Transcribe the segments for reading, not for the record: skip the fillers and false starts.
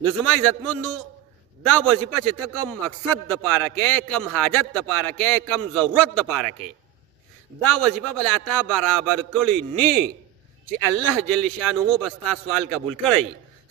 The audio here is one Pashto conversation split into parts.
نو زما عزتمندو دا وظیفه چې ته کم مقصد دپاره کې، کم حاجت دپاره کې، کم ضرورت دپاره کې، دا وظیفه به لا تا برابر کړې نه چې الله جل شانه به ستا سوال قبول کړی،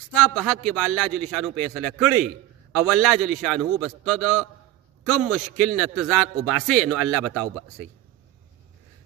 ستا په حق کې به الله جل شانه فیصله کړي او الله جل شانه به ستا د کم مشکل نه ته ځان وباسې، نو الله به تا وباسي.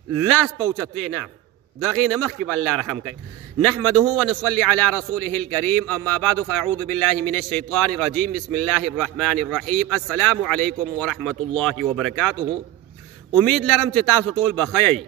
لاس په اوچتې نه، د هغې نه مخکې به الله رحم کوي. نحمده ونصلي على رسوله الكريم، اما بعد فاعوذ بالله من الشيطان الرجيم، بسم الله الرحمن الرحيم. السلام عليكم ورحمة الله وبركاته. امید لرم چې تاسو ټول بخیر،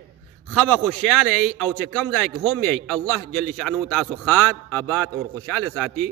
ښه به خوشحاله یئ او چې کوم ځای کې هم یئ الله جل شانه تاسو ښاد آباد او خوشحاله ساتي.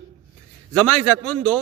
زما عزتمندو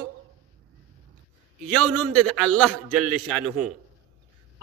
یو نوم دی د الله جل شانه،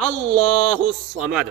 الله الصمد.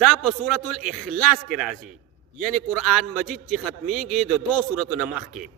دا په سورة الاخلاص کې راځي، یعنی قرآن مجید چې ختمیږي د دو سورتو نه مخکې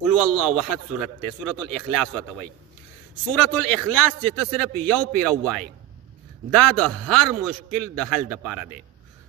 قل والله احد سورت دی، سورة الاخلاص ورته وایي. سورة الاخلاص چې ته صرف یو پیر ووایې دا د هر مشکل د حل دپاره دی.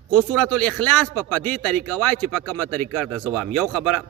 خو سورة الاخلاص په دې طریقه وایي چې په کومه طریقه د زوام. یو خبره.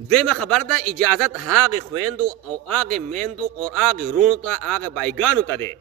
دویمه خبر ده اجازت هغې خویندو او هغې میندو او هغې رونو ته هغې بایګانو ته دی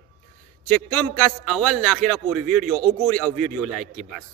چې کم کس اول نه اخره پورې ویډیو وګوري او ویډیو لایک کړي. بس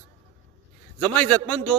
زما عزتمندو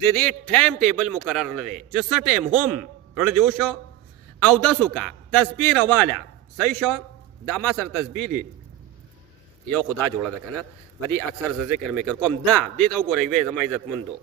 د دې ټایم ټیبل مقرر نه دی چې څه ټایم هم ټوله دې وشو اودس وکړه، تسبیح راواله، صحیح شو. دا ما سره تسبیح دی یو خدا جوړه ده که نه، په دې اکثر زه ذکر مې کوم. دا دې ته وګورئ وی زما عزتمندو،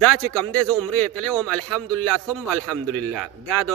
دا چې کوم دی زه عمرې تللی وم الحمدلله ثم الحمدلله، دا د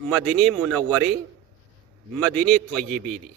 مدینې منورې مدینې طیبې دي،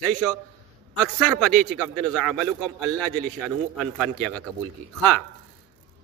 صحیح شو. اکثر په دې چې کوم دی نو زه عمل وکړم، الله جل شانه انفن کې هغه قبول کړي. ښه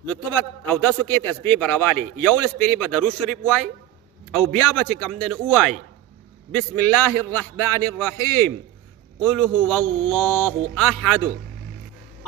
نو ته به اودس وکړې، تسبیح به راوالې، 11 پېرې به درود شریف ووایې او بیا به چې کوم دی نو ووایې بسم الله الرحمن الرحیم قل هو الله احد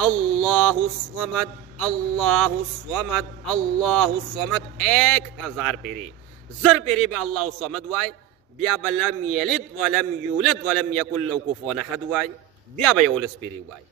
الله الصمد الله الصمد الله الصمد 1000 پېرې، 1000 پېرې به الله الصمد وایي، بیا به لم یلد ولم یولد ولم یکن له کفوا احد وایي، بیا به 11 پېرې وایي.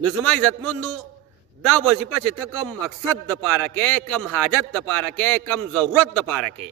نو زما عزتمندو دا وظیفه چې ته کم مقصد دپاره کې، کم حاجت دپاره کې، کم ضرورت دپاره کې،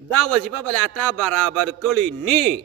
دا وظیفه به لا تا برابر کړې نه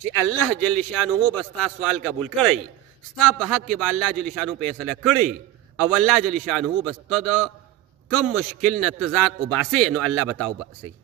چې الله جل شانه به ستا سوال قبول کړی، ستا په حق کې به الله جل شانه فیصله کړي او الله جل شانه به ستا د کم مشکل نه ته ځان وباسې، نو الله به تا وباسي.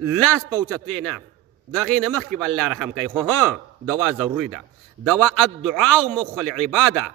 لاس په اوچتې نه، د هغې نه مخکې به الله رحم کوي. خو ها دوا ضروري ده، دوا الدعاء مخ العباده.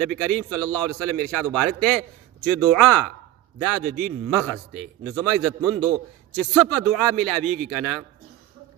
نبی کریم صلی الله علیه وسلم ارشاد مبارک دی چې دعا دا د دین مغز دی. نو زما عزتمندو چې څه په دعا ملاویږي که نه،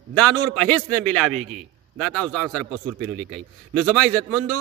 دا نور په هیڅ نه ملاویږي. دا تاسو ځان سره په سور پې ولیکئ. نو زما عزتمندو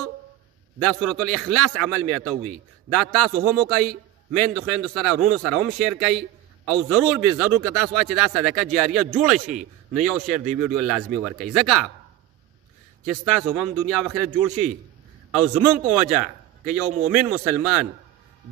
دا سورة الاخلاص عمل مې راته ووي، دا تاسو هم وکئ، میندو خویندو سره رونو سره هم شیر کئ او ضرور به ضرور که تاسو وایئ چې دا صدقه جاریه جوړه شي نو یو شیر د ویډیو لازمي ورکئ، ځکه چې ستاسو هم دنیا او آخرت جوړ شي. او زمونږ په وجه که یو مؤمن مسلمان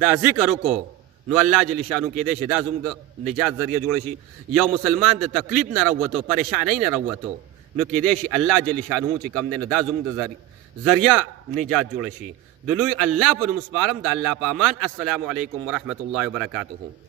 دا ذکر وکړو نو الله جل شانو کېدی شي دا زموږ د نجات ذریعه جوړه شي. یو مسلمان د تکلیف نه راووتو، پریشانۍ نه راووتو، نو کېدی شي الله جل شانه چې کوم دی نو دا زموږ د ذریعه نجات جوړه شي. د لوی الله په نوم سپارم، د الله په امان. السلام علیکم ورحمة الله وبرکاته.